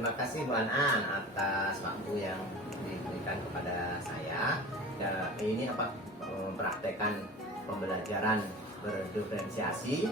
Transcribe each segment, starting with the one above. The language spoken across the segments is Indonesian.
terima kasih Bu Anan atas waktu yang diberikan kepada saya. Ya, ini mempraktekkan pembelajaran berdiferensiasi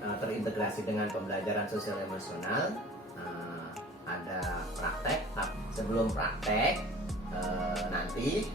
terintegrasi dengan pembelajaran sosial emosional. Ada praktek. Sebelum praktek nanti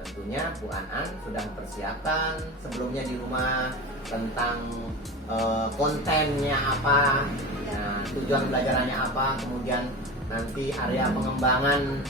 tentunya Bu Anan sudah mempersiapkan sebelumnya di rumah tentang kontennya apa, tujuan belajarannya apa, kemudian nanti area pengembangan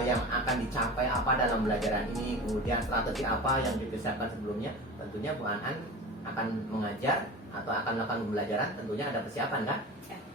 yang akan dicapai apa dalam belajaran ini, kemudian strategi apa yang dipersiapkan sebelumnya. Tentunya Bu Anan akan mengajar atau akan melakukan pembelajaran, tentunya ada persiapan kan?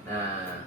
Nah,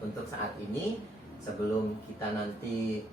untuk saat ini sebelum kita nanti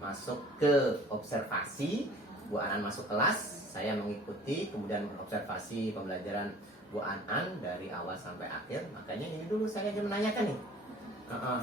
masuk ke observasi, Bu Anan masuk kelas, saya mengikuti, kemudian mengobservasi pembelajaran Bu Anan dari awal sampai akhir. Makanya ini dulu saya ingin menanyakan nih,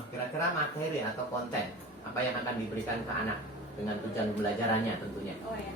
kira-kira materi atau konten apa yang akan diberikan ke anak dengan tujuan pembelajarannya tentunya. Oh ya,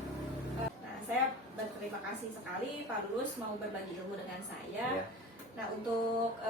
nah saya berterima kasih sekali Pak Lulus mau berbagi ilmu dengan saya. Nah untuk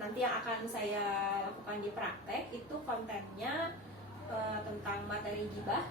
nanti yang akan saya lakukan di praktek itu kontennya tentang materi gibah,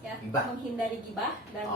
ya, menghindari gibah dan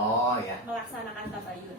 melaksanakan tabayun.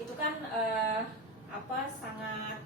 Itu kan sangat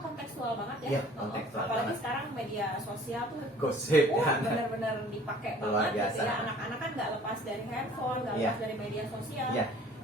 kontekstual banget ya. Kontekstual apalagi banget. Sekarang media sosial tuh gosip benar-benar dipakai banget gitu ya. Anak-anak kan nggak lepas dari handphone, nggak lepas dari media sosial.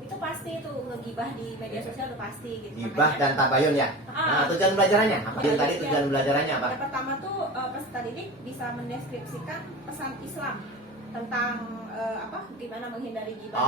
Itu pasti tuh ngegibah di media sosial udah pasti gitu. Gibah dan tabayun ya. Tujuan belajarannya apa? Tadi tujuan belajarannya apa? Yang pertama tuh peserta didik bisa mendeskripsikan pesan Islam tentang gimana menghindari gibah.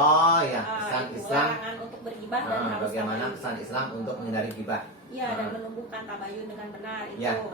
Pesan Islam. Larangan untuk bergibah dan harus bagaimana tabayun. pesan Islam untuk menghindari gibah. Dan menumbuhkan tabayun dengan benar itu.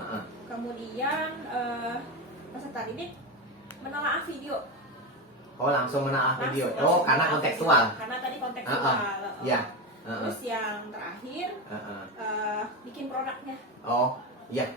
Kemudian peserta didik menelaah video. Langsung menelaah video. Karena kontekstual. Karena tadi kontekstual. Terus yang terakhir bikin produknya.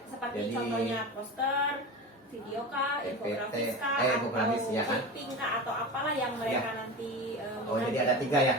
Seperti contohnya poster, video kah, infografis kah, atau clipping kah, atau apalah yang mereka nanti. Jadi ada 3 ya.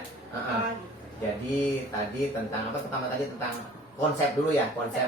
Jadi tadi tentang apa? Pertama tadi tentang konsep dulu ya, konsep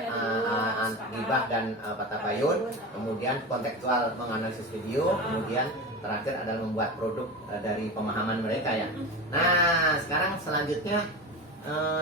gibah dan tabayun, kemudian kontekstual menganalisis video, kemudian terakhir adalah membuat produk dari pemahaman mereka ya. Nah, sekarang selanjutnya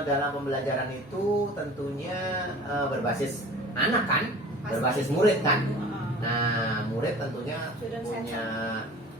dalam pembelajaran itu tentunya berbasis anak kan, berbasis murid kan. Nah, murid tentunya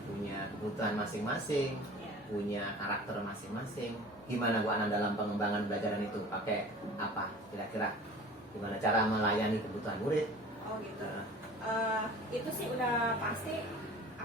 punya kebutuhan masing-masing, punya karakter masing-masing. Gimana Bu Anan dalam pengembangan belajaran itu? Pakai apa kira-kira? Gimana cara melayani kebutuhan murid? Itu sih udah pasti.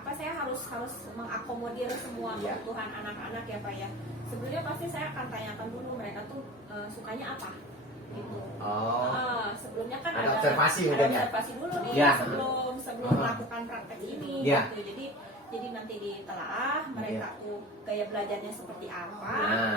Saya harus mengakomodir semua kebutuhan anak-anak ya Pak ya. Sebelumnya pasti saya akan tanyakan dulu mereka tuh sukanya apa gitu. Sebelumnya kan ada observasi dulu nih sebelum melakukan praktek ini gitu. Jadi nanti ditelaah mereka tuh gaya belajarnya seperti apa,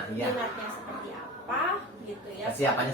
minatnya seperti apa gitu ya. Persiapannya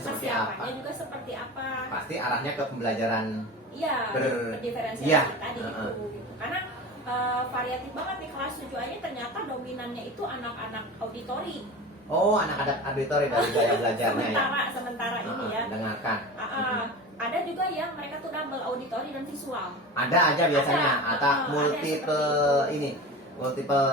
juga seperti apa. Pasti arahnya ke pembelajaran berdiferensiasi tadi gitu. Karena variatif banget nih, kelas 7 aja ternyata dominannya itu anak-anak auditori. Anak-anak auditori dari gaya belajarnya sementara ini ya. Dengarkan. Ada juga yang mereka tuh double auditori dan visual. Ada aja biasanya, atau multiple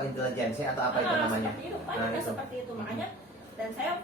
intelijensi atau apa itu namanya. Seperti itu makanya. Dan saya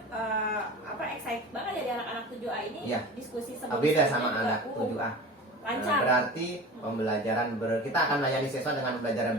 excited banget ya di anak-anak 7A ini diskusi sebelum beda sama anak 7A. Lancar. Berarti pembelajaran kita akan melayani siswa dengan pembelajaran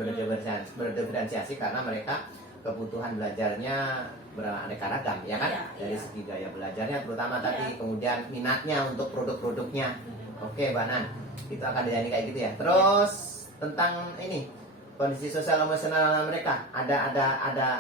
berdiferensiasi karena mereka kebutuhan belajarnya beraneka ragam ya kan, dari segi gaya belajarnya terutama tadi, kemudian minatnya untuk produk-produknya. Oke, Mbak Nan, itu akan dilayani kayak gitu ya. Terus tentang ini kondisi sosial emosional mereka ada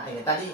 ini tadi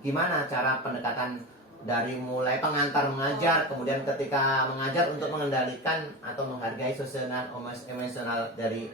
gimana cara pendekatan dari mulai pengantar mengajar, kemudian ketika mengajar untuk mengendalikan atau menghargai sosial emosional dari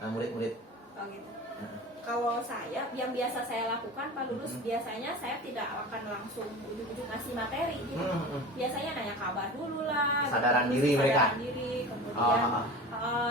murid-murid. Kalau saya, yang biasa saya lakukan Pak Lulus, biasanya saya tidak akan langsung ujuk-ujuk ngasih materi gitu. Biasanya nanya kabar dulu lah, kesadaran diri mereka, kemudian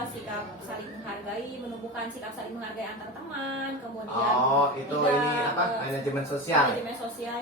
sikap saling menghargai, menumbuhkan sikap saling menghargai antar teman, kemudian ini manajemen sosial,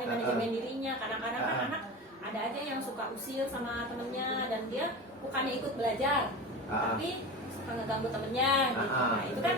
manajemen dirinya. Kadang-kadang kan anak ada aja yang suka usil sama temennya dan dia bukannya ikut belajar, tapi suka ngeganggu temennya gitu. Nah, itu kan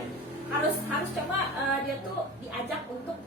harus coba dia tuh diajak untuk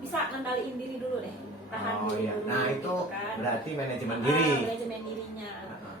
bisa ngendaliin diri dulu deh, tahan diri dulu. Nah itu gitu kan. berarti manajemen diri. Manajemen dirinya.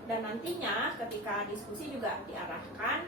Dan nantinya ketika diskusi juga diarahkan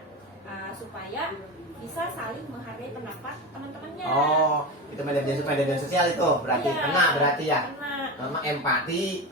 supaya bisa saling menghargai pendapat teman-temannya. Oh, itu manajemen sosial itu berarti kena berarti ya. Kena. Empati.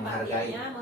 Menghargainya,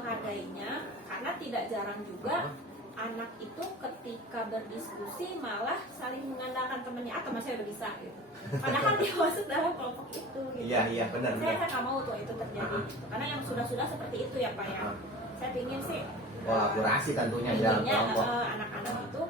karena tidak jarang juga anak itu ketika berdiskusi malah saling mengandalkan temannya, ah teman saya udah bisa gitu. Padahal dia masuk dalam kelompok itu gitu. Iya benar. Saya nggak mau tuh itu terjadi. Gitu. Karena yang sudah seperti itu ya Pak ya. Saya ingin sih kolaborasi tentunya di dalam kelompok. Anak-anak itu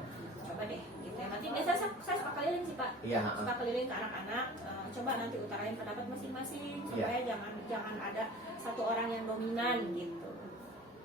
coba deh gitu ya. Nanti biasanya saya suka keliling sih Pak. Iya. Suka keliling ke anak-anak. Coba nanti utarain pendapat masing-masing supaya jangan ada satu orang yang dominan gitu.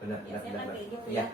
Benar. Kayak gitu ya.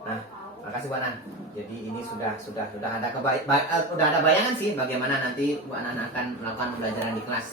Nah, makasih Bu Anan. Jadi ini sudah ada bayangan sih bagaimana nanti Bu Anan akan melakukan pembelajaran di kelas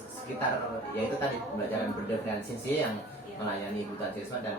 sekitar yaitu tadi pembelajaran berdiferensiasi yang melayani kebutuhan siswa dan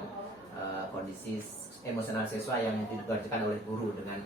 kondisi emosional siswa yang dikerjakan oleh guru dengan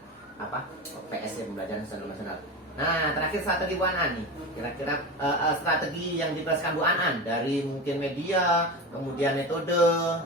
PS pembelajaran nasional. Nah, terakhir strategi Bu Anan nih. Kira-kira strategi yang diperasakan Bu Anan dari mungkin media, kemudian metode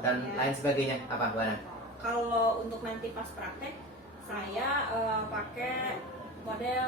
dan lain sebagainya apa Bu Anan? Kalau untuk nanti pas praktek, saya pakai model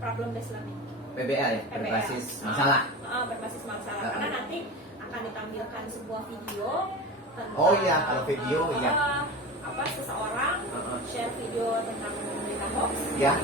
problem based learning. PBL ya, berbasis masalah. Berbasis masalah. Karena nanti akan ditampilkan sebuah video tentang kalau video seseorang share video tentang berita hoax, ya.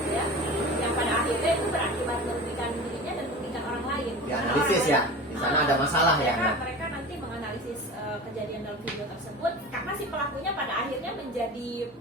Yang pada akhirnya itu berakibat merugikan dirinya dan merugikan orang lain. Analisis ya, di sana ada masalah ya. Mereka nanti menganalisis kejadian dalam video tersebut karena si pelakunya pada akhirnya menjadi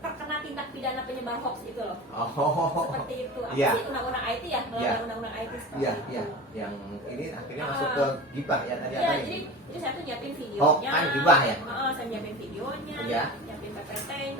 terkena tindak pidana penyebar hoax itu loh. Seperti itu. Sih undang-undang IT ya, melanggar undang-undang IT seperti itu. Yang ini akhirnya masuk ke gibah ya tadi jadi saya tuh nyiapin videonya. Kan gibah ya? Saya nyiapin videonya, nyiapin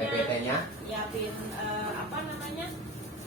PPT-nya, nyiapin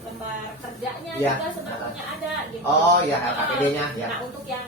lembar kerjanya juga sebetulnya ada gitu. LKPD-nya ya. Nah, untuk yang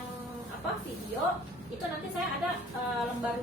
video itu nanti saya ada lembar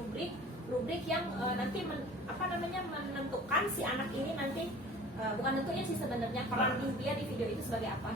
rubrik yang nanti menentukan si anak ini nanti bukan tentunya sih sebenarnya peran dia di video itu sebagai apa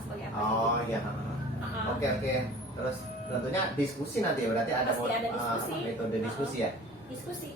Oke. Terus tentunya diskusi nanti berarti ada diskusi. Metode diskusi ya. Diskusi.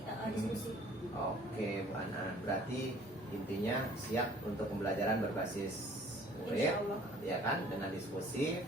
Oke Bu Anan, berarti intinya siap untuk pembelajaran berbasis murid ya kan, dengan diskusi,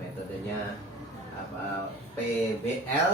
metodenya PBL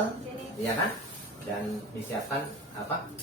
ya kan, dan disiapkan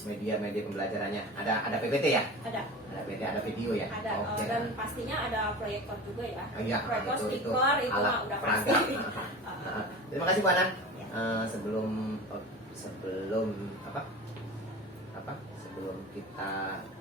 media pembelajarannya. Ada PPT ya? Ada PPT, ada video ya? Ada. Dan pastinya ada proyektor juga ya. Proyektor, speaker itu udah pasti. Terima kasih Bu Anan. Sebelum kita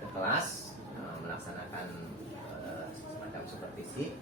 ke kelas melaksanakan semacam supervisi,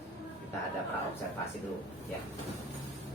kita ada pra observasi dulu ya.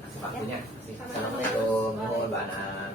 Kasih waktunya. Assalamualaikum Bu Anan.